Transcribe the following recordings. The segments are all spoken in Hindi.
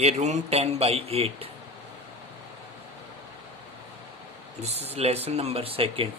A room 10 by 8. This is lesson number 2.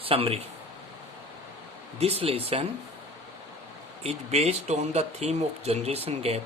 Summary. This lesson is based on the theme of generation gap.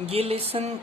ये लेसन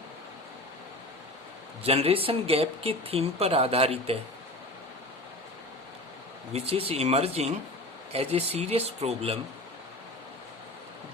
जनरेशन गैप के थीम पर आधारित है, which is emerging as a serious problem,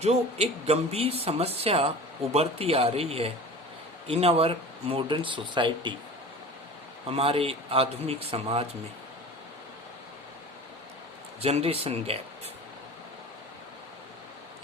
जो एक गंभीर समस्या उभरती आ रही है इन आवर मॉडर्न सोसाइटी, हमारे आधुनिक समाज में. Generation gap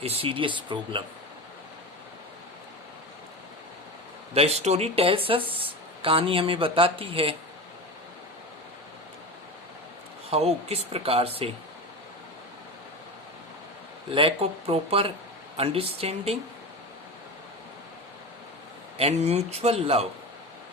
a serious problem. The story tells us, कहानी हमें बताती है, हाउ किस प्रकार से lack of proper understanding and mutual love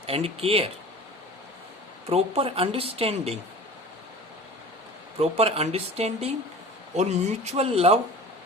and care. Proper understanding और म्यूचुअल लव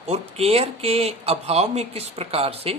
और केयर के अभाव में किस प्रकार से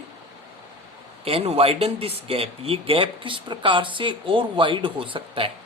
कैन वाइडन दिस गैप, ये गैप किस प्रकार से और वाइड हो सकता है.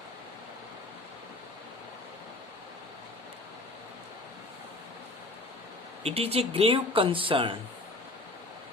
It is a grave concern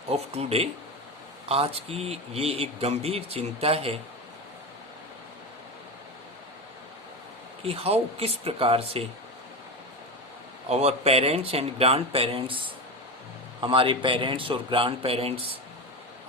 of today. आज की ये एक गंभीर चिंता है कि हाउ किस प्रकार से our parents and grandparents, हमारे पेरेंट्स और grandparents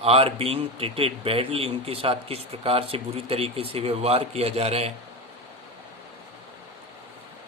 are being treated badly, उनके साथ किस प्रकार से बुरी तरीके से व्यवहार किया जा रहा है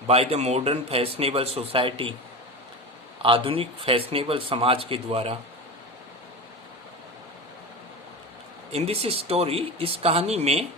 by the modern fashionable society, आधुनिक फैशनेबल समाज के द्वारा. इन दिस स्टोरी, इस कहानी में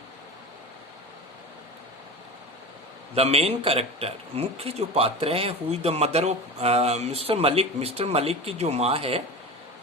द मेन कैरेक्टर, मुख्य जो पात्र है, हुई the mother of mister Malik, mister Malik की जो माँ है,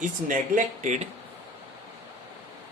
इज नेग्लेक्टेड,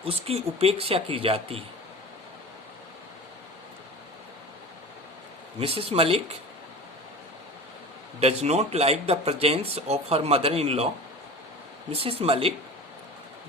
उसकी उपेक्षा की जाती है. Mrs Malik does not like the presence of her mother in law. Mrs Malik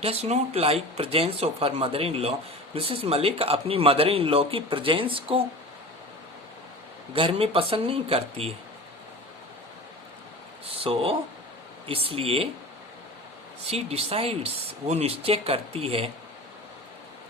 does not like presence of her mother in law. Mrs Malik अपनी मदर इन लॉ की प्रेजेंस को घर में पसंद नहीं करती है. सो इसलिए शी डिसाइड्स, वो निश्चय करती है,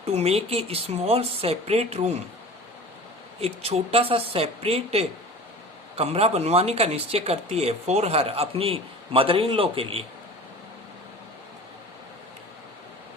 to make a small separate room, एक छोटा सा सेपरेट कमरा बनवाने का निश्चय करती है फॉर हर, अपनी मदर इन लॉ के लिए,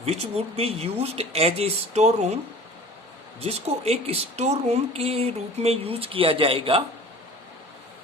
which would be used as a store room, जिसको एक स्टोर रूम के रूप में यूज किया जाएगा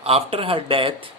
आफ्टर हर डेथ,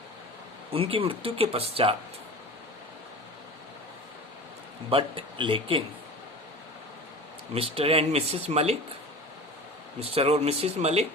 उनकी मृत्यु के पश्चात. बट लेकिन Mr and Mrs Malik, Mr और Mrs Malik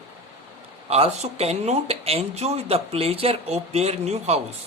also cannot enjoy the pleasure of their new house.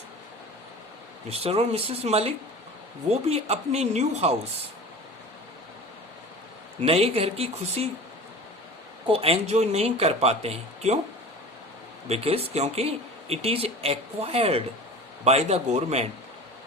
Mr और मिसेस मलिक वो भी अपने न्यू हाउस, नए घर की खुशी को एंजॉय नहीं कर पाते हैं. क्यों? क्योंकि it is acquired by the government,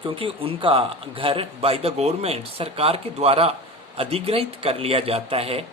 क्योंकि उनका घर बाय द गवर्नमेंट, सरकार के द्वारा अधिग्रहित कर लिया जाता है,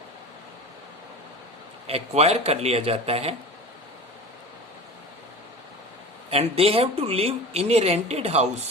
एक्वायर कर लिया जाता है. And they have to live in a rented house,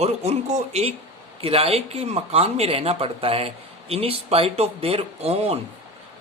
और उनको एक किराए के मकान में रहना पड़ता है. In spite of their own,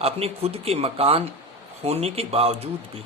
अपने खुद के मकान होने के बावजूद भी.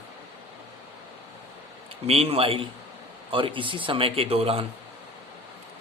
मीनवाइल, और इसी समय के दौरान,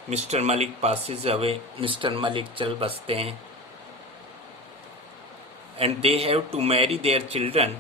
Mr Malik passes away, Mr Malik चल बसते हैं. And they have to marry their children,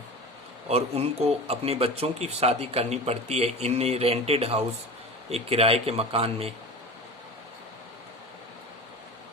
और उनको अपने बच्चों की शादी करनी पड़ती है इन ए रेंटेड हाउस, एक किराए के मकान में.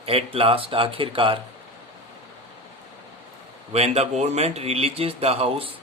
एट लास्ट, आखिरकार, when the government releases the house,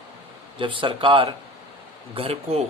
जब सरकार घर को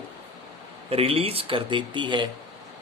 रिलीज कर देती है,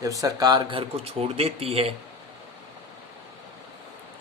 जब सरकार घर को छोड़ देती है,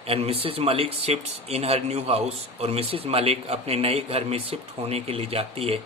and Mrs Malik shifts in her new house, और मिसेस मलिक अपने नए घर में शिफ्ट होने के लिए जाती है.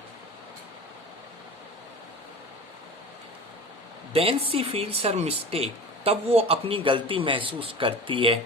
Then she feels her mistake, तब वो अपनी गलती महसूस करती है।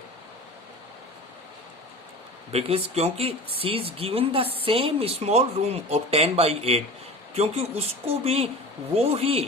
बिकॉज क्योंकि she is given the same small room of 10/8, क्योंकि उसको भी वो ही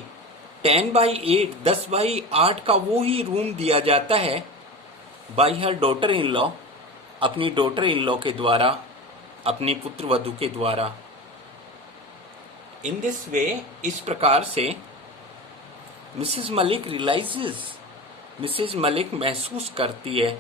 10/8 10/8 का वो ही रूम दिया जाता है by her daughter in law, अपनी डॉटर इन लॉ के द्वारा, अपनी पुत्र वधू के द्वारा। इन दिस वे, इस प्रकार से Mrs Malik realizes, Mrs Malik महसूस करती है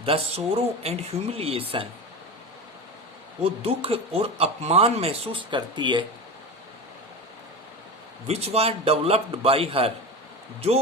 द सोरो एंड ह्यूमिलिएशन, वो दुख और अपमान महसूस करती है which was developed by her, जो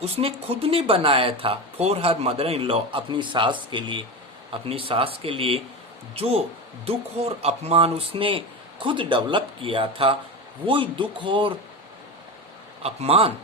उसने खुद ने बनाया था for her mother in law, अपनी सास के लिए, अपनी सास के लिए जो दुख और अपमान उसने खुद डेवलप किया था, वही दुख और अपमान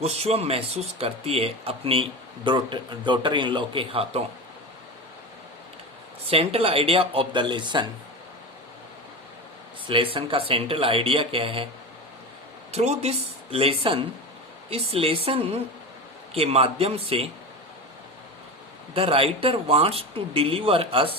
वो स्वयं महसूस करती है अपनी डॉटर इन लॉ के हाथों। Central idea of the lesson, इस लेसन का सेंट्रल आइडिया क्या है? थ्रू दिस लेसन, इस लेसन के माध्यम से the writer wants to deliver us,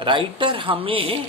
writer हमें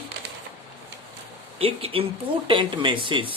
एक important message,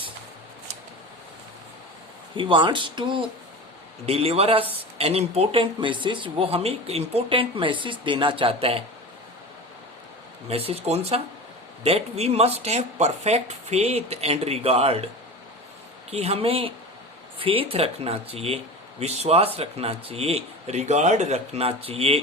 he wants to deliver us an important message, वो हमें एक इम्पोर्टेंट मैसेज देना चाहता है। मैसेज कौन सा? That we must have perfect faith and regard, कि हमें फेथ रखना चाहिए, विश्वास रखना चाहिए, रिगार्ड रखना चाहिए,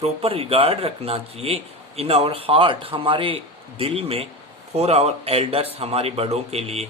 प्रॉपर रिगार्ड रखना चाहिए इन आवर हार्ट, हमारे दिल में, फॉर आवर एल्डर्स, हमारे बड़ों के लिए।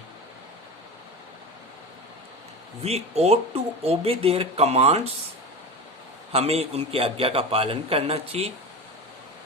We ought to obey their commands, हमें उनकी आज्ञा का पालन करना चाहिए।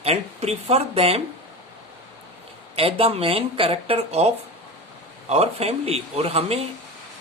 And prefer them as the main character of our family, और हमें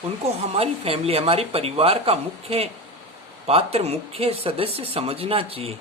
उनको हमारी फैमिली, हमारे परिवार का मुख्य पात्र, मुख्य सदस्य समझना चाहिए।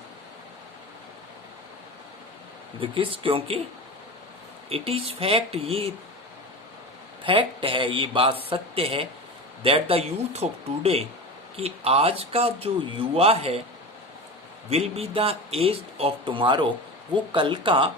बिकॉज क्योंकि इट इज फैक्ट, ये फैक्ट है, ये बात सत्य है, that the youth of today, कि आज का जो युवा है, will be the age of tomorrow, वो कल का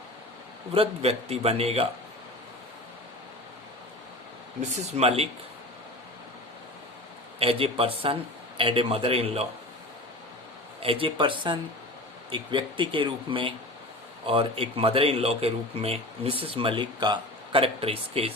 वृद्ध व्यक्ति बनेगा। Mrs Malik as a person and a mother in law, as a person, एक व्यक्ति के रूप में, और एक मदर इन लॉ के रूप में मिसेस मलिक का character sketch.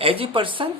As a person,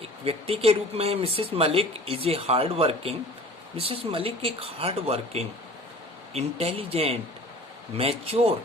एक व्यक्ति के रूप में Mrs Malik is a hard working, Mrs Malik एक hard working, intelligent, mature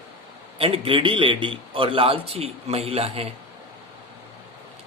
and greedy lady, और लालची महिला हैं।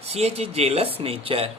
She has a jealous nature,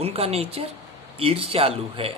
उनका नेचर ईर्ष्यालु है।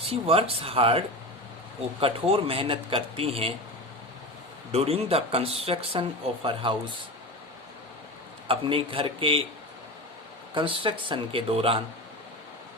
शी वर्क्स हार्ड, वो कठोर मेहनत करती हैं। During the construction of her house, अपने घर के कंस्ट्रक्शन के दौरान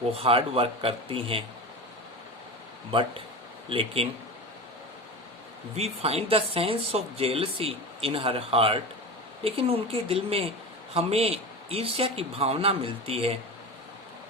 वो हार्ड वर्क करती हैं। बट लेकिन we find the sense of jealousy in her heart, लेकिन उनके दिल में हमें ईर्ष्या की भावना मिलती है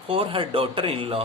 for her daughter in law,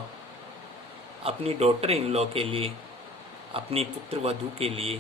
अपनी डॉटर इन लॉ के लिए, अपनी पुत्र वधू के लिए।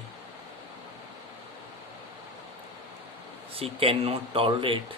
शी कैन नॉट टॉलरेट,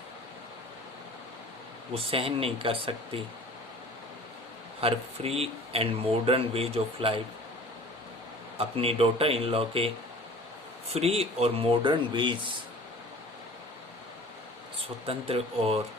वो सहन नहीं कर सकती her free and modern ways of life, अपनी डॉटर इन लॉ के फ्री और मॉडर्न वेज, स्वतंत्र और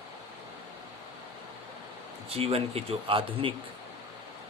जीवन के जो आधुनिक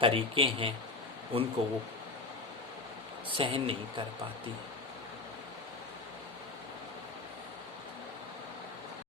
तरीके हैं, उनको वो सहन नहीं कर पाती।